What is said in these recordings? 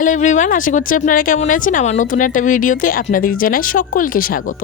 Hello everyone, আশা করছি আপনারা কেমন আছেন। আমার নতুন একটা ভিডিওতে আপনাদের জানাই সকলকে স্বাগত।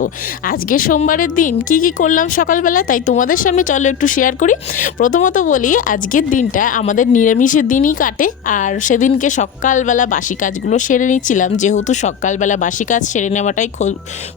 আজকে সোমবারের দিন কি করলাম সকালবেলা, তাই তোমাদের সামনে চলো একটু শেয়ার করি। প্রথমত বলি, আজকের দিনটা আমাদের নিরামিষের দিনই কাটে, আর সেদিনকে সকালবেলা বাসি কাজগুলো সেরে নিচ্ছিলাম। যেহেতু সকালবেলা বাসি কাজ সেরে নেওয়াটাই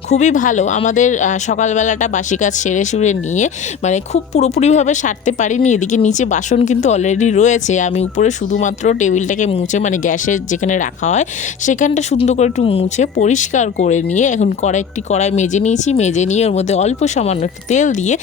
খুবই ভালো। আমাদের সকালবেলাটা বাসি কাজ সেরে সুরে নিয়ে মানে খুব পুরোপুরিভাবে সারতে পারিনি। এদিকে নিচে বাসন কিন্তু অলরেডি রয়েছে, আমি উপরে শুধুমাত্র টেবিলটাকে মুছে মানে গ্যাসের যেখানে রাখা হয় সেখানটা সুন্দর করে একটু মুছে পরিষ্কার করে নিয়ে এখন কড়াই মেজে নিয়েছি। মেজে নিয়ে ওর মধ্যে অল্প সামান্য একটু তেল দিয়ে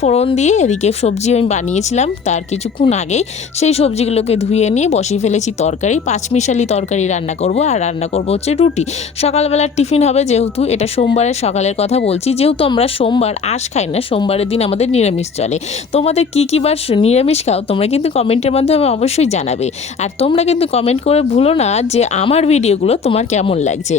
ফোড়ন দিয়ে এদিকে সবজি আমি বানিয়েছিলাম তার কিছুক্ষণ আগেই সেই সবজিগুলোকে ধুয়ে নিয়ে বসিয়ে ফেলেছি তরকারি। পাঁচমিশালি তরকারি রান্না করব, আর রান্না করব হচ্ছে রুটি। সকালবেলার টিফিন হবে, যেহেতু এটা সোমবারের সকালের কথা বলছি। যেহেতু আমরা সোমবার আঁশ খাই না, সোমবারের দিন আমাদের নিরামিষ চলে। তোমাদের কী বার নিরামিষ খাও তোমরা কিন্তু কমেন্টের মাধ্যমে অবশ্যই জানাবে। আর তোমরা কিন্তু কমেন্ট করে ভুলো না যে আমার ভিডিওগুলো তোমার কেমন লাগছে।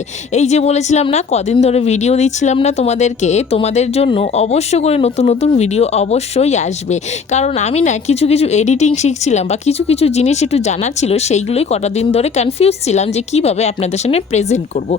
এই যে বলেছিলাম না কদিন ধরে ভিডিও দিচ্ছিলাম না তোমাদেরকে, তোমাদের জন্য অবশ্য করে নতুন নতুন ভিডিও অবশ্যই আসবে। কারণ আমি না কিছু এডিটিং শিখছিলাম বা কিছু জিনিস একটু জানার ছিল, সেইগুলোই কটা দিন ধরে কনফিউজ ছিলাম যে কিভাবে আপনাদের সামনে প্রেজেন্ট করব।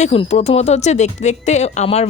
দেখুন, প্রথমত হচ্ছে দেখতে দেখতে আমার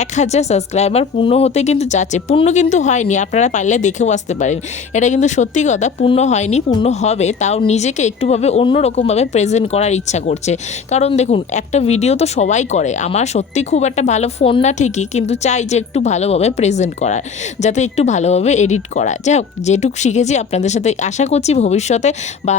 1000 সাবস্ক্রাইবার পূর্ণ হতে কিন্তু যাচ্ছে। পূর্ণ কিন্তু হয়নি, আপনারা পারলে দেখেও আসতে পারেন। এটা কিন্তু সত্যি কথা, পূর্ণ হয়নি, পূর্ণ হবে। তাও নিজেকে একটুভাবে অন্যরকমভাবে প্রেজেন্ট করার ইচ্ছা করছে। কারণ দেখুন, একটা ভিডিও তো সবাই করে। আমার সত্যি খুব একটা ভালো ফোন না ঠিকই, কিন্তু চাই যে একটু ভালোভাবে প্রেজেন্ট করার, যাতে একটু ভালোভাবে এডিট করা। যাই হোক, যেটুকু শিখেছি আপনাদের সাথে আশা করছি ভবিষ্যতে বা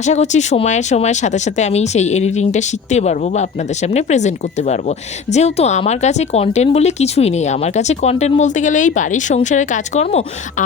আশা করছি সময়ের সাথে সাথে আমি সেই এডিটিংটা শিখতে পারবো বা আপনাদের সামনে প্রেজেন্ট করতে পারবো। যেহেতু আমার কাছে কন্টেন্ট বলে কিছুই নেই। আমার কাছে কন্টেন্ট বলতে গেলে এই বাড়ির সংসারের কাজকর্ম,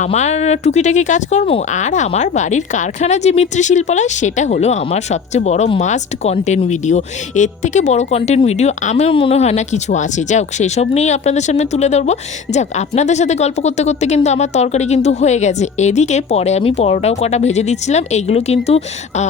আমার টুকিটাকি কাজকর্ম, আর আমার বাড়ির কারখানা যে মৃৎশিল্পালয়, সেটা হলো আমার সবচেয়ে বড় মাস্ট কন্টেন্ট ভিডিও। এর থেকে বড় কন্টেন্ট ভিডিও আমার মনে হয় না কিছু আছে। যাই হোক, সেই সব নিয়েই আপনাদের সামনে তুলে ধরবো। যাক, আপনাদের সাথে গল্প করতে করতে কিন্তু আমার তরকারি কিন্তু হয়ে গেছে। এদিকে পরে আমি পরোটাও কটা ভেজে দিচ্ছিলাম। এইগুলো কিন্তু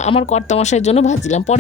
আমার কর্তামশাইয়ের জন্য ভাজছিলাম। পরে